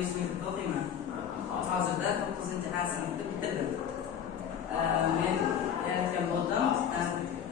15 yilda o'qiyman. Hozirda 9-A sinfda bitirdim. Men yaratgan bo'ldim.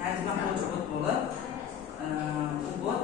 Tarjima qiluvchi bot bo'lib, bu bot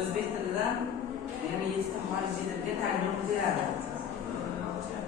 o'zbek tilidan yana 7 ta xorijiy tilga tarjima qilib beradi.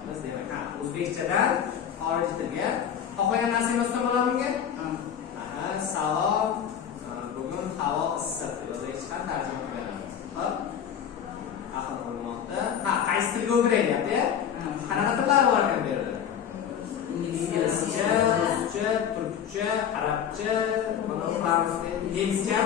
Biz demak, o'zbekchadan xorijiy tilga xohlagan narsangiz usta bo'ladimi? Salom. Bugun havo issiq. O'zbekcha ham tarjima qilib beradi. Xo'p. Aql bo'lmoqda. Qaysi tilga o'giryapti? Qanaqa tillar bor ekan bu yerda? Inglizcha, ruscha, turkcha, arabcha, nemischa,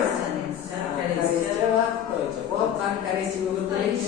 koreyscha va xitoycha. Bo'lib, qani koreyscha o'girtiraylik.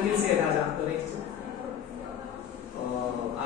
İngilizce tarjima qildik.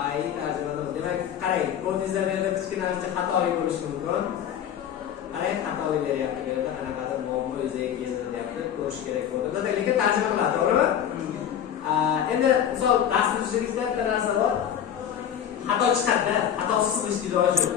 Ay tarjimada demak qarang, kodingizda berda kichkinasicha xatolik bo'lishi mumkin. Qarang, xatolik beryapti bu yerda, qanaqadir muammo yuzaga keldi deyapti, ko'rish kerak bo'ldi. Lekin tarjima qiladi, to'g'rimi? Endi misol dasturchilikda bitta narsa bor. Xato chiqadi, xatosiz qilish iloji yo'q.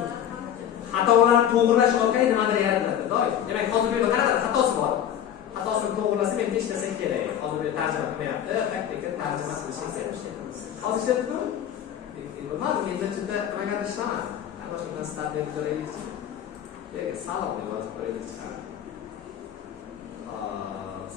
Xatolarni to'g'rilash orqali nimadir yaratiladi. Doim. Demak, hozir bu yerda qanaqa xatosi bor? Xatosini to'g'rilasa men ishlasak kerak. Hozir bu tarjima qilmayapti, taktika tarjima qilishni kerak. Hozir ishlatdimi? Bilmadim, endi chetda nimaga ishlamadi. Ana shundan start berib ko'raylik. Salom deb yozib qo'yaylik.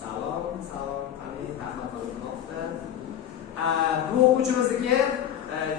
Salom, qani tahlil qilinmoqda. Bu o'quvchimizniki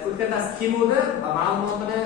ko'rgandasiz kimudi va ma'lumotini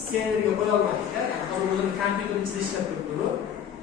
skenerga qo'ya olmadik. Ya'ni hozir o'zini kompyuter ichida ishlab turibdi.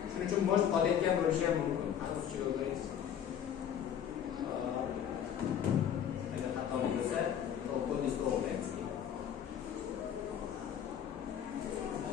Shuning uchun bo'sh qolayotgan bo'lishi ham mumkin.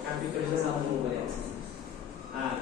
Kompüterda salmoq bo'lyapti.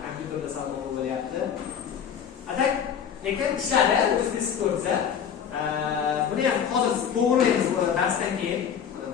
Kompüterda salmoq bo'lyapti. Atak, lekin ishladi, o'zingiz ko'rsa, buni ham hozir to'g'rilaymiz bu darsdan keyin,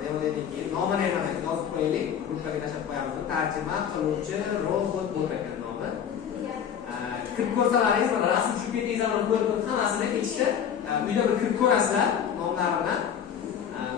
demodan keyin nomini ham yozib qo'yaylik, gruppaga tashlab qo'yamiz. Tarjima qiluvchi robot bo'lar ekan nomi. Kirib ko'rsalaringiz, mana rasm tushib ketdingizlar, ko'rib hammasini ichida uyda bir kirib ko'rasizlar nomlarini.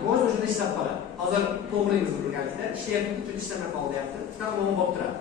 Bo'sh shunda ishlab qoladi. Hozir to'g'rilaymiz birgalikda. Ishlayapti, ishlamay qolyapti. Tamom bo'lib turadi.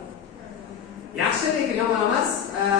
Yaxshi, lekin yomon emas.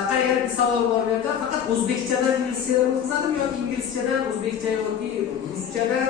Qanday bir savol bor bu yerda, faqat o'zbekchadan inglizchaga o'tkazadimi yoki inglizchadan o'zbekcha yoki ruschadan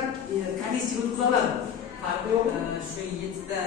koreyschaga o'tkazadimi? Farqi yo'qmi? Shu 7 ta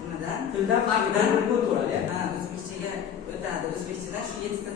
nimadan tildan farqidan ko'radi. O'zbekchaga o'tadi. O'zbekchadan shu 7 ta.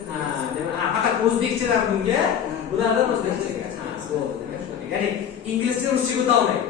Demak, faqat o'zbekchadan bunga, bulardan o'zbekchaga. Bo'ldi, demak shunday. Ya'ni inglizcha ruschaga o'ta olmaydi.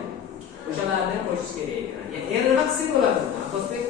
O'shalarni qo'shish kerak ekan. Ya'ni endi nima qilsak bo'ladi? Asosbek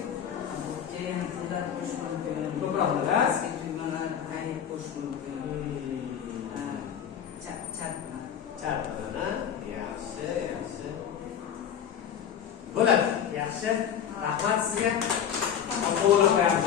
keyin tillar qo'shish mumkin. Ko'proq bilan tugmalar qayta qo'shish mumkin. Chat bilan. Yaxshi. Bo'ladi. Yaxshi. Rahmat sizga. Qo'llab qo'yamiz.